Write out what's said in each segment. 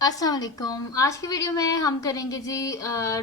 अस्सलाम वालेकुम। आज की वीडियो में हम करेंगे जी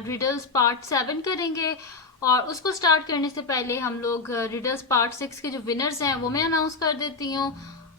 रिडल्स पार्ट 7 करेंगे। और उसको स्टार्ट करने से पहले हम लोग रिडल्स पार्ट 6 के जो विनर्स हैं वो मैं अनाउंस कर देती हूँ।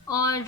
और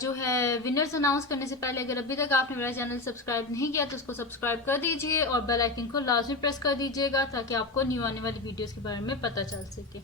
जो है विनर्स अनाउंस करने से पहले अगर अभी तक आपने मेरा चैनल सब्सक्राइब नहीं किया तो उसको सब्सक्राइब कर दीजिए और बेल आइकन को लाजमी प्रेस कर दीजिएगा ताकि आपको न्यू आने वाली वीडियोस के बारे में पता चल सके।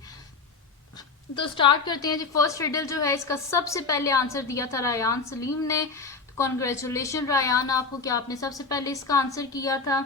तो स्टार्ट करते हैं जी। फर्स्ट रिडल जो है इसका सबसे पहले आंसर दिया था रायान सलीम ने। तो कॉन्ग्रेचुलेशन रायान आपको कि आपने सबसे पहले इसका आंसर किया था।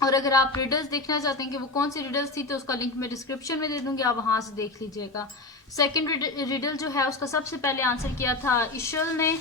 और अगर आप रिडल्स देखना चाहते हैं कि वो कौन सी रिडल्स थी तो उसका लिंक मैं डिस्क्रिप्शन में दे दूंगी, आप वहां से देख लीजिएगा। सेकंड रिडल जो है उसका सबसे पहले आंसर किया था इशल ने।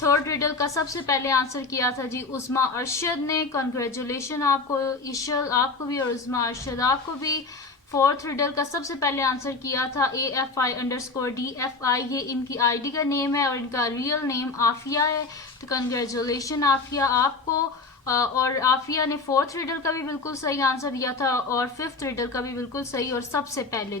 थर्ड रिडल का सबसे पहले आंसर किया था जी उस्मा अरशद ने। कॉन्ग्रेचुलेशन आपको इशल, आपको भी, और उस्मा अरशद आपको भी। फोर्थ रिडल का सबसे पहले आंसर किया था AFI_DFI, ये इनकी आईडी का नेम है और इनका रियल नेम आफिया है। तो कंग्रेचुलेशन आफिया आपको। और आफिया ने फोर्थ रिडल का भी बिल्कुल सही आंसर दिया था और फिफ्थ रिडल का भी बिल्कुल सही और सबसे पहले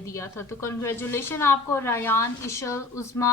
दिया था। तो कंग्रेचुलेशन आपको रायान, इशल, उस्मा,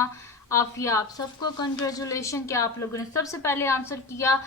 आफिया, आप सबको कंग्रेचुलेशन कि आप लोगों ने सबसे पहले आंसर किया।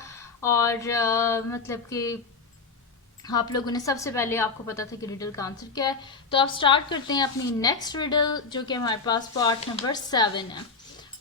और मतलब कि आप लोगों ने सबसे पहले, आपको पता था कि रिडल का आंसर क्या है। तो आप स्टार्ट करते हैं अपनी नेक्स्ट रिडल जो कि हमारे पास पार्ट नंबर 7 है।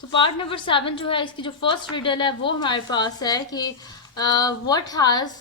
तो पार्ट नंबर 7 जो है इसकी जो फर्स्ट रिडल है वो हमारे पास है कि what has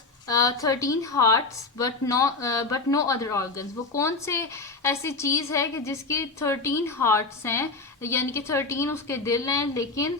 13 hearts but no other organs. वो कौन से ऐसी चीज है कि जिसकी 13 हार्ट्स हैं, यानी कि 13 उसके दिल हैं लेकिन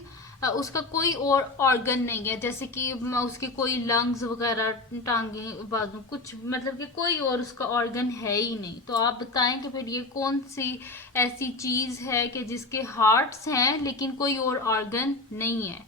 उसका कोई और ऑर्गन नहीं है, जैसे कि उसके कोई लंग्स वगैरह, टांगे, बाजू, कुछ मतलब कि कोई और उसका ऑर्गन है ही नहीं। तो आप बताएं कि फिर ये कौन सी ऐसी चीज है कि जिसके हार्ट्स हैं लेकिन कोई और ऑर्गन नहीं है।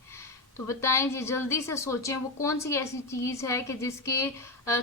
तो बताएं जी, जल्दी से सोचें वो कौन सी ऐसी चीज है कि जिसके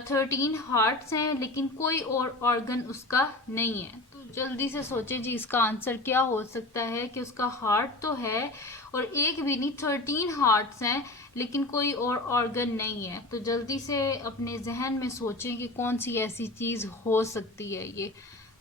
13 हार्ट्स हैं लेकिन कोई और ऑर्गन उसका नहीं है। तो जल्दी से सोचें जी इसका आंसर क्या हो सकता है कि उसका हार्ट तो है और एक भी नहीं, 13 हार्ट्स हैं लेकिन कोई और ऑर्गन नहीं है। तो जल्दी से अपने जहन में सोचें कि कौन सी ऐसी चीज हो सकती है ये।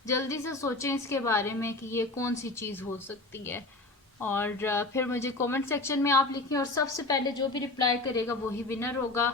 जल्दी से सोचें इसके बारे में कि ये कौन सी चीज हो सकती है। और फिर मुझे कमेंट सेक्शन में आप लिखें और सबसे पहले जो भी रिप्लाई करेगा वही विनर होगा।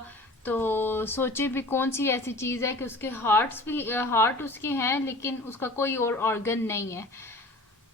तो सोचें भी कौन सी ऐसी चीज़ है कि उसके हार्ट उसके हैं लेकिन उसका कोई और ऑर्गन नहीं है।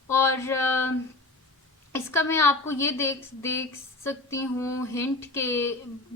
और इसका मैं आपको ये देख देख सकती हूँ हिंट के,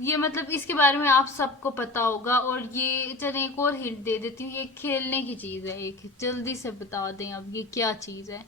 ये मतलब इसके बारे में आप सबको पता होगा। और ये चलिए एक और हिंट दे देती हूँ, ये खेलने की चीज़ है एक। जल्दी से बता दें अब ये क्या चीज़ है।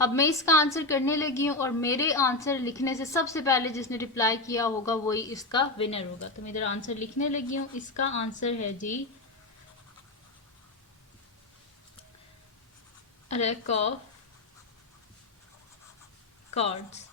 अब मैं इसका आंसर करने लगी हूँ और मेरे आंसर लिखने से सबसे पहले जिसने रिप्लाई किया होगा वही इसका विनर होगा। तो मैं इधर आंसर लिखने लगी हूँ। इसका आंसर है जी रैक ऑफ कार्ड्स।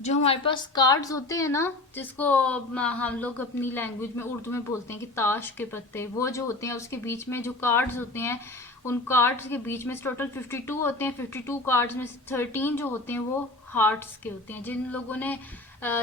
जो हमारे पास कार्ड्स होते हैं ना, जिसको हम लोग अपनी लैंग्वेज में उर्दू में बोलते हैं कि ताश के पत्ते, वो जो होते हैं उसके बीच में जो कार्ड्स होते हैं, उन कार्ड्स के बीच में टोटल 52 होते हैं। 52 कार्ड्स में से 13 जो होते हैं वो हार्ट्स के होते हैं। जिन लोगों ने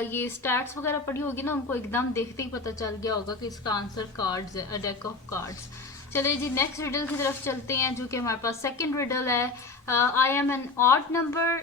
ये स्टैट्स वगैरह पढ़ी होगी ना उनको एकदम देखते ही पता चल गया होगा कि इसका आंसर कार्ड्स है, अ डेक ऑफ कार्ड्स। चलिए जी नेक्स्ट रिडल की तरफ चलते हैं जो कि हमारे पास सेकंड रिडल है। I am an odd number,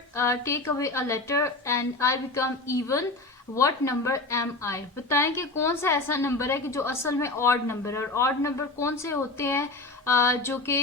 take away a letter and I become even, what number am I. बताएं कि कौन सा ऐसा नंबर है कि जो असल में ऑड नंबर है। और ऑड नंबर कौन से होते हैं जो कि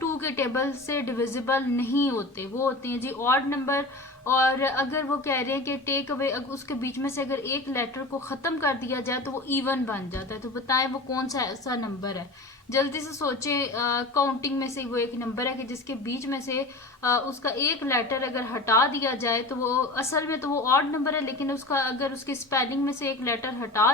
2 के टेबल से डिविजिबल नहीं होते, वो होते हैं जी ऑड नंबर। और अगर वो कह रहे हैं कि टेक अवे, उसके बीच में से अगर एक लेटर को ख़त्म कर दिया जाए तो वो इवन बन जाता है। तो बताएं वो कौन सा ऐसा नंबर है। जल्दी से सोचें। काउंटिंग में से वो एक नंबर है कि जिसके बीच में से उसका एक लेटर अगर हटा दिया जाए तो वो असल में तो वो ऑड नंबर है, लेकिन उसका अगर उसकी स्पेलिंग में से एक लेटर हटा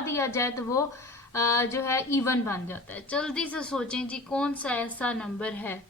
दिया जाए तो वो जो है इवन बन जाता है। जल्दी से सोचें जी कौन सा ऐसा नंबर है।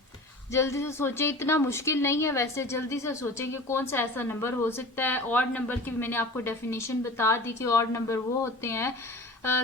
जल्दी से सोचें, इतना मुश्किल नहीं है वैसे। जल्दी से सोचें कि कौन सा ऐसा नंबर हो सकता है। ऑड नंबर की मैंने आपको डेफिनेशन बता दी कि ऑड नंबर वो होते हैं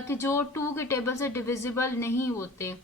कि जो 2 के टेबल से डिविजिबल नहीं होते।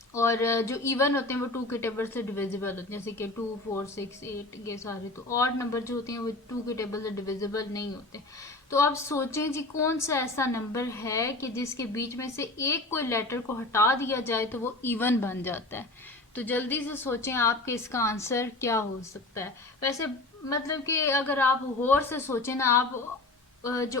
और जो इवन होते हैं वो 2 के टेबल से डिविजिबल होते हैं, जैसे कि 2, 4, 6, 8, ये सारे। तो ऑड नंबर जो होते हैं वो 2 के टेबल से डिविजिबल नहीं होते। तो आप सोचें जी कौन सा ऐसा नंबर है कि जिसके बीच में से एक कोई लेटर को हटा दिया जाए तो वो इवन बन जाता है। तो जल्दी से सोचें आपके इसका आंसर क्या हो सकता है। वैसे मतलब कि अगर आप गौर से सोचें ना, आप जो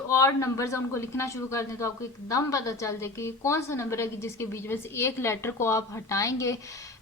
और नंबर्स हैं उनको लिखना शुरू कर दें तो आपको एकदम पता चल जाए कि कौन सा नंबर है कि जिसके बीच में से एक लेटर को आप हटाएंगे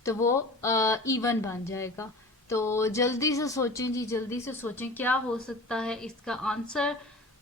तो वो इवन बन जाएगा। तो जल्दी से सोचें जी, जल्दी से सोचें क्या हो सकता है इसका आंसर।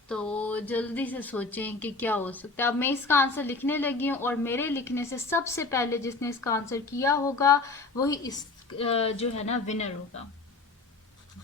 तो जल्दी से सोचें कि क्या हो सकता है। अब मैं इसका आंसर लिखने लगी हूँ और मेरे लिखने से सबसे पहले जिसने इसका आंसर किया होगा वही इस जो है ना विनर होगा।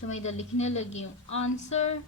तो मैं इधर लिखने लगी हूँ आंसर।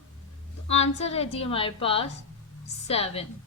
तो आंसर है जी हमारे पास 7।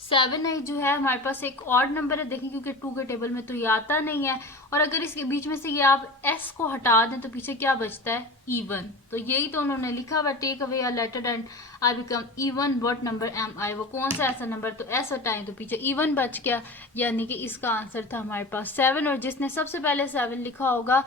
7 जो है हमारे पास एक और नंबर है, देखें क्योंकि 2 के टेबल में तो ये आता नहीं है। और अगर इसके बीच में से ये आप एस को हटा दें तो पीछे क्या बचता है, इवन। तो यही तो उन्होंने लिखा हुआ, take away a letter and I become even, what number am I. वो कौन सा ऐसा नंबर, तो एस हटाएं तो पीछे इवन बच गया, यानी कि इसका आंसर था हमारे पास 7। और जिसने सबसे पहले 7 लिखा होगा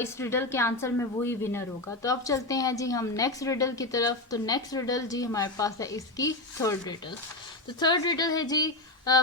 इस रिडल के आंसर में वही विनर होगा। तो अब चलते हैं जी हम नेक्स्ट रिडल की तरफ। तो नेक्स्ट रिडल जी हमारे पास है इसकी थर्ड रिडल। तो थर्ड रिडल है जी,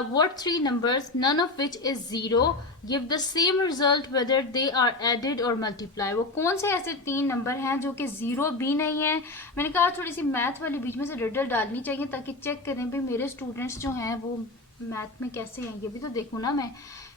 what 3 numbers none of which is 0 give the same result whether they are added or multiply। वो कौन से ऐसे 3 नंबर हैं जो कि 0 भी नहीं है। मैंने कहा थोड़ी सी मैथ वाली बीच में से रिडल डालनी चाहिए ताकि चेक करें भी मेरे स्टूडेंट्स जो हैं वो मैथ में कैसे हैं, ये भी तो देखूँ ना मैं।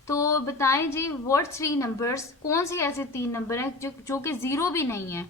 तो बताएं जी what 3 numbers, कौन से ऐसे 3 नंबर हैं जो कि 0 भी नहीं है,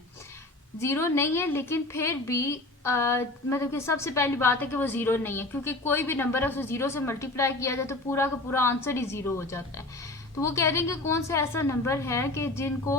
0 नहीं है लेकिन फिर भी मतलब कि सबसे पहली बात है कि वो 0 नहीं है, क्योंकि कोई भी नंबर है उसे 0 से मल्टीप्लाई किया जाए तो पूरा का पूरा आंसर ही 0 हो जाता है। तो वो कह रहे हैं कि कौन सा ऐसा नंबर है कि जिनको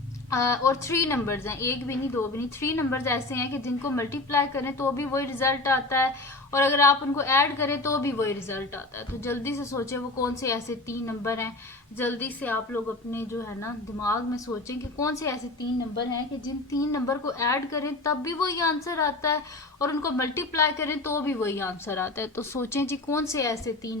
और 3 नंबर्स हैं, एक भी नहीं 2 भी नहीं, 3 नंबर्स ऐसे हैं कि जिनको मल्टीप्लाई करें तो भी वही रिजल्ट आता है और अगर आप उनको ऐड करें तो भी वही रिजल्ट आता है। तो जल्दी से सोचें वो कौन से ऐसे 3 नंबर हैं। जल्दी से आप लोग अपने जो है ना दिमाग में सोचें कि कौन से ऐसे 3 नंबर हैं कि जिन 3 नंबर को ऐड करें तब भी वही आंसर आता है और उनको मल्टीप्लाई करें तो भी वही आंसर आता है। तो सोचें जी कौन से ऐसे 3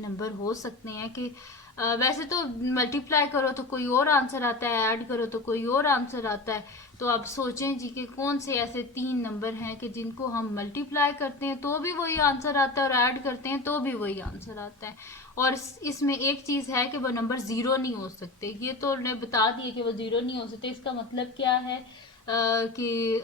नंबर हो सकते हैं कि वैसे तो मल्टीप्लाई करो तो कोई और आंसर आता है, ऐड करो तो कोई और आंसर आता है। तो आप सोचें जी कि कौन से ऐसे 3 नंबर हैं कि जिनको हम मल्टीप्लाई करते हैं तो भी वही आंसर आता है और ऐड करते हैं तो भी वही आंसर आता है। और इसमें एक चीज़ है कि वो नंबर 0 नहीं हो सकते। ये तो उन्हें बता दिए कि वो 0 नहीं हो सकते। इसका मतलब क्या है कि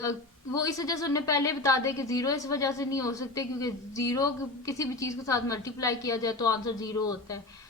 वो इस वजह से उन्हें पहले बता दें कि 0 इस वजह से नहीं हो सकते क्योंकि 0 किसी भी चीज़ के साथ मल्टीप्लाई किया जाए तो आंसर 0 होता है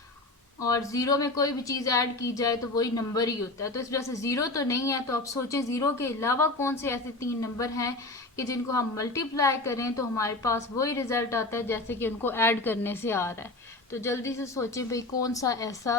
और 0 में कोई भी चीज़ ऐड की जाए तो वही नंबर ही होता है। तो इस वजह से 0 तो नहीं है। तो आप सोचें 0 के अलावा कौन से ऐसे 3 नंबर हैं कि जिनको हम मल्टीप्लाई करें तो हमारे पास वही रिजल्ट आता है जैसे कि उनको ऐड करने से आ रहा है। तो जल्दी से सोचें भाई कौन सा ऐसा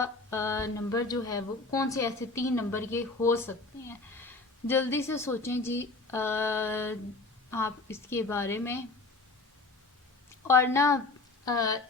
नंबर जो है वो कौन से ऐसे 3 नंबर ये हो सकते हैं। जल्दी से सोचें जी आप इसके बारे में। और ना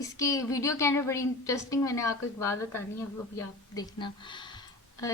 इसकी वीडियो के अंदर बड़ी इंटरेस्टिंग मैंने आपको एक बात बतानी है, वो भी आप देखना।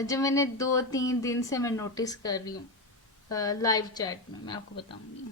जो मैंने 2-3 दिन से मैं नोटिस कर रही हूँ लाइव चैट में, मैं आपको बताऊंगी।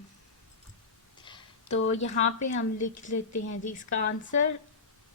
तो यहाँ पे हम लिख लेते हैं जी इसका आंसर।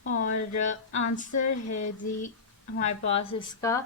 और आंसर है जी हमारे पास इसका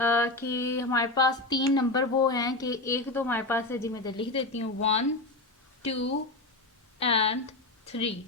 कि हमारे पास 3 नंबर वो हैं कि एक तो हमारे पास है जी, मैं इधर लिख देती हूँ 1, 2 एंड 3।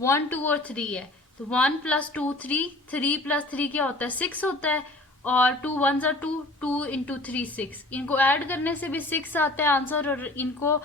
1, 2 और 3 है। तो 1 + 2 3, 3 + 3 क्या होता है 6 होता है और 2 1s are 2, 2 × 3 6। इनको ऐड करने से भी 6 आता है आंसर और इनको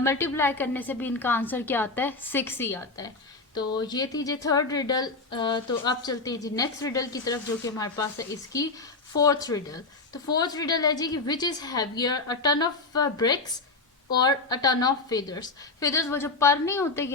मल्टीप्लाई करने से भी इनका आंसर क्या आता है 6 ही आता है। तो ये थी जी थर्ड रिडल। तो अब चलते हैं जी नेक्स्ट रिडल की तरफ जो कि हमारे पास है इसकी फोर्थ रिडल। तो फोर्थ रिडल है जी कि which is heavier, a ton of bricks और a ton of feathers. Feathers वो जो पर नहीं होते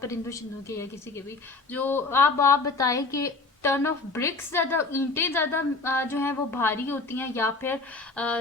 परिंदों शिंदों के या किसी के भी, जो आप बताएं कि टन ऑफ ब्रिक्स ज़्यादा, ईंटें ज़्यादा जो हैं वो भारी होती हैं या फिर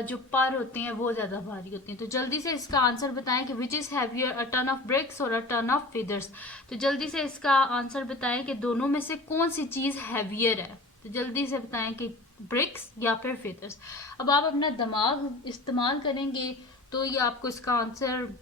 जो पर होते हैं वो ज़्यादा भारी होती हैं। तो जल्दी से इसका आंसर बताएं कि which is heavier, a ton of bricks और अ टन ऑफ फेदर्स। तो जल्दी से इसका आंसर बताएं कि दोनों में से कौन सी चीज़ हैवियर है। तो जल्दी से बताएं कि ब्रिक्स या फिर फेदर्स। अब आप अपना दिमाग इस्तेमाल करेंगे तो ये आपको इसका आंसर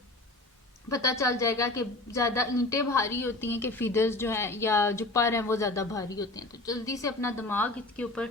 पता चल जाएगा कि ज़्यादा ईंटें भारी होती हैं कि फीदर्स जो है या जो पर हैं वो ज़्यादा भारी होते हैं। तो जल्दी से अपना दिमाग इसके ऊपर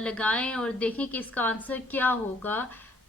लगाएं और देखें कि इसका आंसर क्या होगा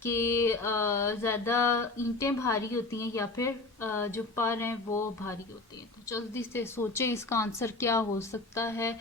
कि ज़्यादा ईंटें भारी होती हैं या फिर जो पर हैं वो भारी होते हैं। तो जल्दी से सोचें इसका आंसर क्या हो सकता है।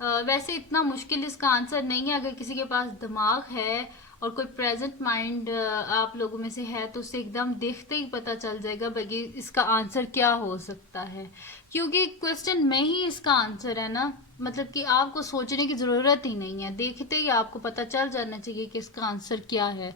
वैसे इतना मुश्किल इसका आंसर नहीं है, अगर किसी के पास दिमाग है और कोई प्रेजेंट माइंड आप लोगों में से है तो उससे एकदम देखते ही पता चल जाएगा भाई इसका आंसर क्या हो सकता है, क्योंकि क्वेश्चन में ही इसका आंसर है ना। मतलब कि आपको सोचने की ज़रूरत ही नहीं है, देखते ही आपको पता चल जाना चाहिए कि इसका आंसर क्या है,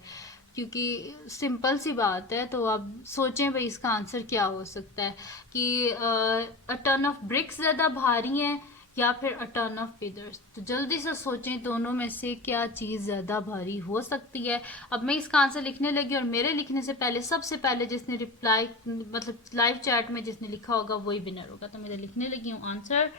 क्योंकि सिंपल सी बात है। तो आप सोचें भाई इसका आंसर क्या हो सकता है कि अ टन ऑफ ब्रिक्स ज़्यादा भारी है या फिर अ टन ऑफ feathers। तो जल्दी से सोचें दोनों में से क्या चीज़ ज़्यादा भारी हो सकती है। अब मैं इसका आंसर लिखने लगी और मेरे लिखने से पहले सबसे पहले जिसने रिप्लाई मतलब लाइव चैट में जिसने लिखा होगा वही विनर होगा। तो मैं लिखने लगी हूँ आंसर।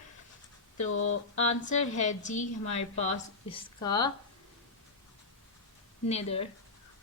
तो आंसर है जी हमारे पास इसका नेदर,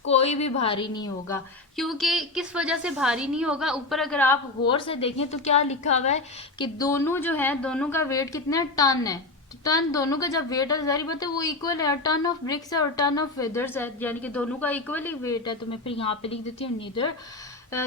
कोई भी भारी नहीं होगा। क्योंकि किस वजह से भारी नहीं होगा, ऊपर अगर आप गौर से देखें तो क्या लिखा हुआ है कि दोनों जो है दोनों का वेट कितना है, टन है। तो टन दोनों का जब वेट है जारी बात है वो इक्वल है, टन ऑफ ब्रिक्स है और टन ऑफ फेदर्स है, यानी कि दोनों का इक्वल ही वेट है। तो मैं फिर यहाँ पे लिख देती हूँ neither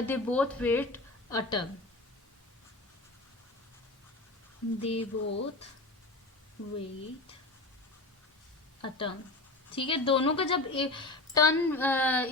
they both weigh a ton, they both weigh a ton. ठीक है, दोनों का जब टन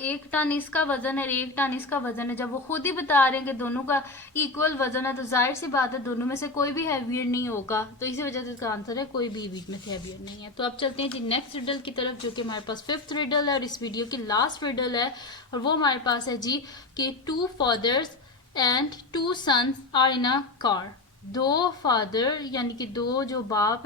एक टन इसका वजन है, एक टन इसका वजन है, जब वो खुद ही बता रहे हैं कि दोनों का इक्वल वजन है, तो जाहिर सी बात है दोनों में से कोई भी हैवियर नहीं होगा। तो इसी वजह से इसका आंसर है कोई भी बीच में से हैवियर नहीं है। तो अब चलते हैं जी नेक्स्ट रिडल की तरफ, जो कि हमारे पास 5th रिडल है और इस वीडियो की लास्ट रिडल है। और वो हमारे पास है जी कि 2 fathers and 2 sons are in a car. दो फादर यानी कि दो जो बाप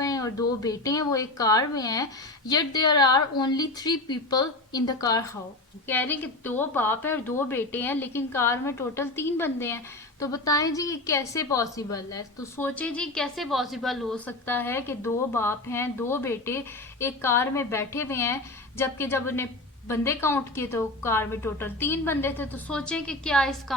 हैं और दो बेटे हैं वो एक कार में हैं, yet there are only 3 people in the car. How, कह रहे हैं कि दो बाप हैं और दो बेटे हैं लेकिन कार में टोटल 3 बंदे हैं। तो बताएं जी ये कैसे पॉसिबल है। तो सोचें जी कैसे पॉसिबल हो सकता है कि दो बाप हैं दो बेटे एक कार में बैठे हुए हैं, जबकि जब उन्हें बंदे काउंट किए तो कार में टोटल 3 बंदे थे। तो सोचें कि क्या इसका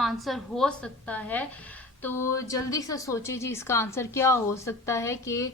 आंसर हो सकता है। तो जल्दी से सोचिए जी इसका आंसर क्या हो सकता है कि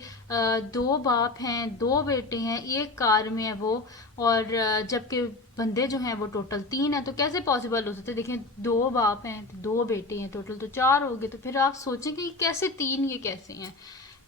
दो बाप हैं दो बेटे हैं एक कार में है वो, और जबकि बंदे जो हैं वो टोटल 3 हैं। तो कैसे पॉसिबल हो सकता है। देखिए दो बाप हैं दो बेटे हैं, टोटल तो 4 हो गए। तो फिर आप सोचें कि कैसे 3 ये कैसे हैं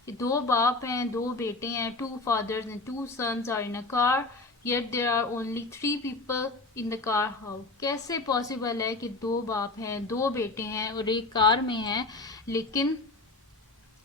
कि दो बाप हैं दो बेटे हैं, 2 fathers and 2 sons are in a car yet there are only 3 people in the car। How, कैसे पॉसिबल है कि दो बाप हैं दो बेटे हैं और एक कार में हैं लेकिन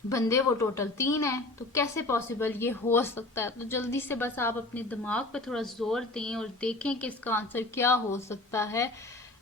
बंदे वो टोटल 3 हैं। तो कैसे पॉसिबल ये हो सकता है। तो जल्दी से बस आप अपने दिमाग पे थोड़ा जोर दें और देखें कि इसका आंसर क्या हो सकता है।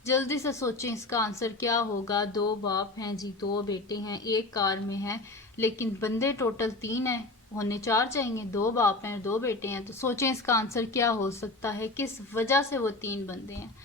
जल्दी से सोचें इसका आंसर क्या होगा। दो बाप हैं जी दो बेटे हैं एक कार में हैं लेकिन बंदे टोटल 3 हैं, होने 4 चाहिए। दो बाप हैं दो बेटे हैं, तो सोचें इसका आंसर क्या हो सकता है, किस वजह से वो 3 बंदे हैं।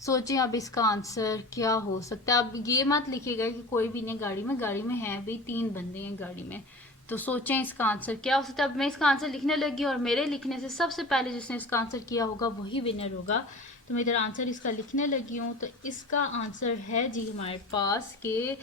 सोचें अब इसका आंसर क्या हो सकता है। अब ये मत लिखिएगा कि कोई भी नहीं गाड़ी में है भी 3 बंदे हैं गाड़ी में। तो सोचें इसका आंसर क्या हो सकता है। अब मैं इसका आंसर लिखने लगी और मेरे लिखने से सबसे पहले जिसने इसका आंसर किया होगा वही विनर होगा। तो मैं इधर आंसर इसका लिखने लगी हूँ। तो इसका आंसर है जी हमारे पास के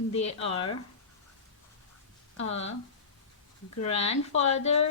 they are grandfather,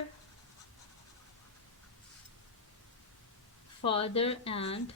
father and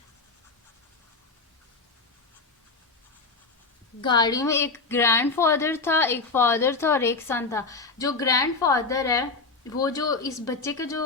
गाड़ी में एक ग्रैंडफादर था एक फादर था और एक सन था। जो ग्रैंडफादर है वो जो इस बच्चे के जो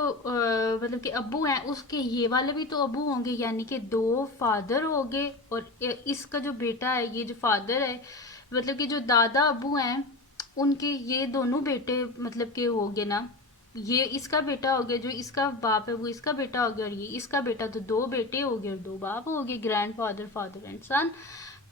मतलब कि अब्बू हैं उसके ये वाले भी तो अब्बू होंगे, यानी कि 2 फादर हो गए। और इसका जो बेटा है ये जो फादर है मतलब कि जो दादा अब्बू हैं उनके ये दोनों बेटे मतलब के हो गए ना। ये इसका बेटा हो गया, जो इसका बाप है वो इसका बेटा हो गया और ये इसका बेटा, तो 2 बेटे हो गए और 2 बाप हो गए, ग्रैंडफादर फादर एंड सन।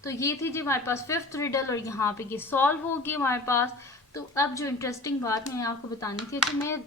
तो ये थी जी हमारे पास 5th रिडल और यहाँ पे ये सॉल्व होगी हमारे पास। तो अब जो इंटरेस्टिंग बात मैंने आपको बतानी थी, तो मैं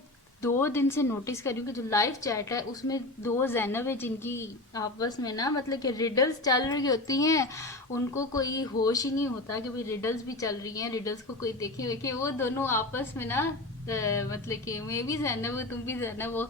2 दिन से नोटिस कर रही हूँ कि जो लाइव चैट है उसमें 2 जैनब है जिनकी आपस में ना मतलब कि रिडल्स चल रही होती हैं, उनको कोई होश ही नहीं होता कि भाई रिडल्स भी चल रही हैं, रिडल्स को कोई देखे देखे। वो दोनों आपस में ना मतलब कि मैं भी जैनब हूँ तुम भी जैनब हो,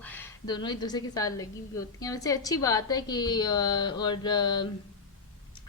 दोनों एक दूसरे के साथ लगी हुई होती हैं। वैसे अच्छी बात है कि और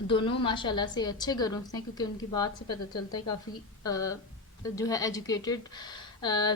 दोनों माशाल्लाह से अच्छे घरों से हैं, क्योंकि उनकी बात से पता चलता है काफ़ी जो है एजुकेटेड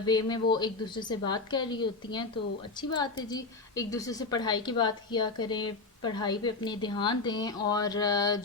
वे में वो एक दूसरे से बात कर रही होती हैं। तो अच्छी बात है जी, एक दूसरे से पढ़ाई की बात किया करें, पढ़ाई पे अपने ध्यान दें। और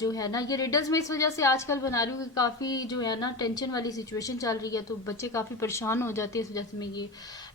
जो है ना ये रिडल्स में इस वजह से आजकल बना रही हूँ कि काफ़ी जो है ना टेंशन वाली सिचुएशन चल रही है, तो बच्चे काफ़ी परेशान हो जाते हैं। इस वजह से मैं ये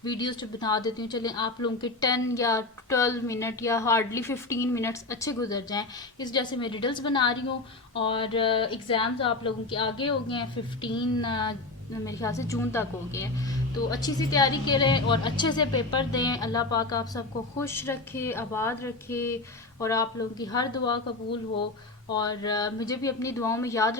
वीडियोस जो बना देती हूँ, चलें आप लोगों के 10 या 12 मिनट या हार्डली 15 मिनट्स अच्छे गुजर जाएँ, इस वजह से मैं रिडल्स बना रही हूँ। और एग्ज़ाम्स आप लोगों के आगे हो गए हैं, 15 मेरे ख्याल से जून तक हो गए हैं, तो अच्छी सी तैयारी करें और अच्छे से पेपर दें। अल्लाह पाक आप सबको खुश रखे, आबाद रखे और आप लोगों की हर दुआ कबूल हो। और मुझे भी अपनी दुआओं में याद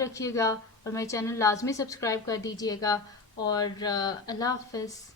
रखिएगा और मेरे चैनल लाजमी सब्सक्राइब कर दीजिएगा। और अल्लाह हाफ़िज़।